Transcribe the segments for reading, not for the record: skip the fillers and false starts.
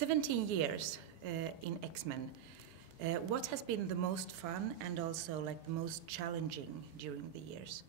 17 years in X-Men. What has been the most fun and also like the most challenging during the years?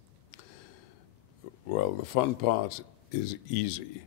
Well, the fun part is easy.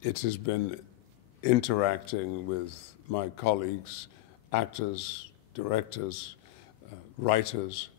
It has been interacting with my colleagues, actors, directors, writers,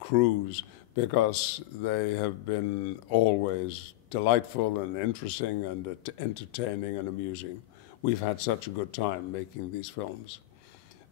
crews, because they have been always delightful and interesting and entertaining and amusing. We've had such a good time making these films.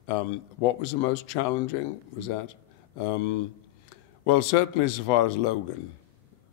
What was the most challenging was that? Well, certainly as far as Logan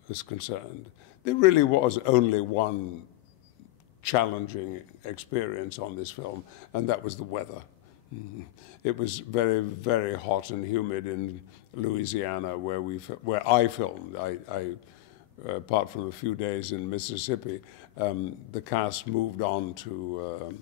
is concerned, there really was only one challenging experience on this film, and that was the weather. It was very, very hot and humid in Louisiana, where I filmed. Apart from a few days in Mississippi, the cast moved on to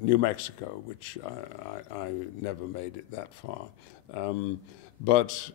New Mexico, which I never made it that far. But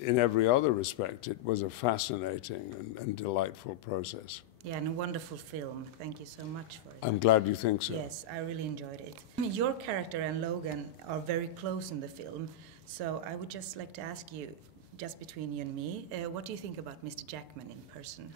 in every other respect, it was a fascinating and delightful process. Yeah, and a wonderful film. Thank you so much for it. I'm glad you think so. Yes, I really enjoyed it. Your character and Logan are very close in the film, so I would just like to ask you, just between you and me, what do you think about Mr. Jackman in person?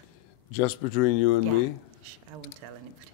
Just between you and me? I won't tell anybody.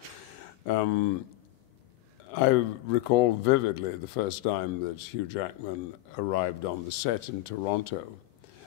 I recall vividly the first time that Hugh Jackman arrived on the set in Toronto.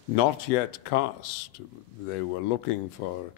Not yet cast. They were looking for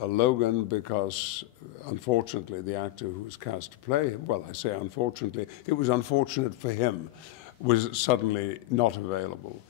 a Logan because, unfortunately, the actor who was cast to play him, well, I say unfortunately, it was unfortunate for him, was suddenly not available.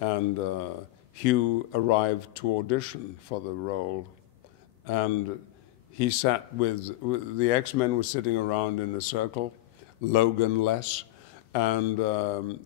And Hugh arrived to audition for the role, and he sat with the X-Men were sitting around in a circle, Logan less, and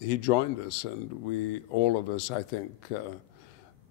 he joined us, and all of us, I think,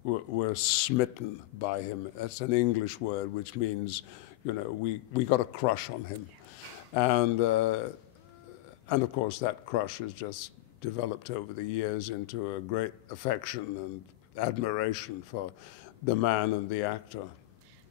were smitten by him. That's an English word which means, you know, we got a crush on him. And of course that crush has just developed over the years into a great affection and admiration for the man and the actor.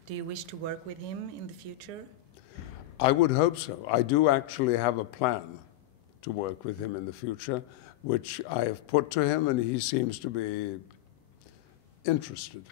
Do you wish to work with him in the future? I would hope so. I do actually have a plan to work with him in the future, which I have put to him, and he seems to be interested.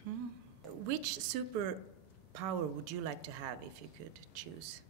Which superpower would you like to have if you could choose?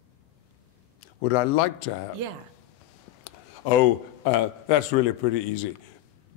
Would I like to have? Yeah. Oh, that's really pretty easy,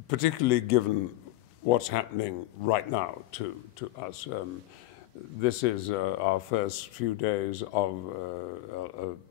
particularly given what's happening right now to us. This is our first few days of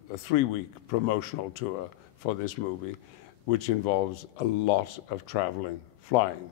a 3-week promotional tour for this movie, which involves a lot of traveling, flying,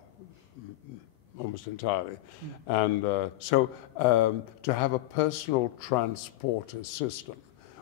almost entirely. And so to have a personal transporter system,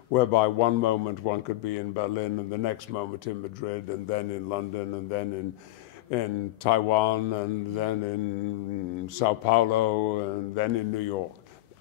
whereby one moment one could be in Berlin and the next moment in Madrid and then in London and then in Taiwan and then in Sao Paulo and then in New York.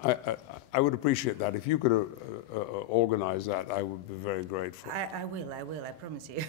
I would appreciate that. If you could organize that, I would be very grateful. I will, I promise you.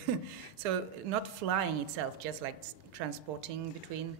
So not flying itself, just like transporting between?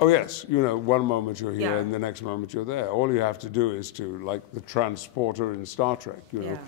Oh yes, you know, one moment you're here and the next moment you're there. All you have to do is to, like the transporter in Star Trek, you know,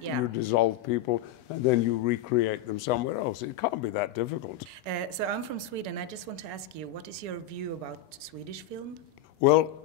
you dissolve people and then you recreate them somewhere else. It can't be that difficult. So I'm from Sweden. I just want to ask you, what is your view about Swedish film? Well,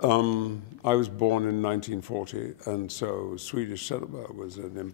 I was born in 1940, and so Swedish cinema was an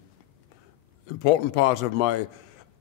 important part of my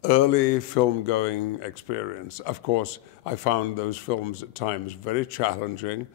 early film-going experience. Of course, I found those films at times very challenging,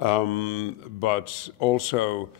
but also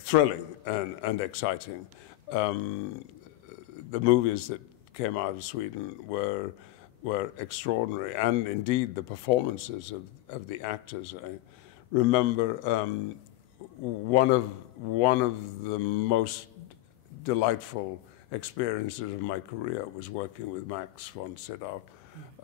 thrilling and exciting. The movies that came out of Sweden were extraordinary, and indeed the performances of the actors. I remember one of the most delightful experiences of my career was working with Max von Sydow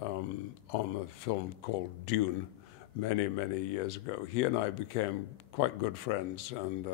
on a film called Dune many, many years ago. He and I became quite good friends, and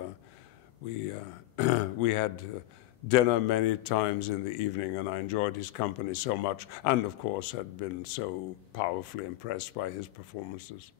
we had dinner many times in the evening, and I enjoyed his company so much, and of course had been so powerfully impressed by his performances.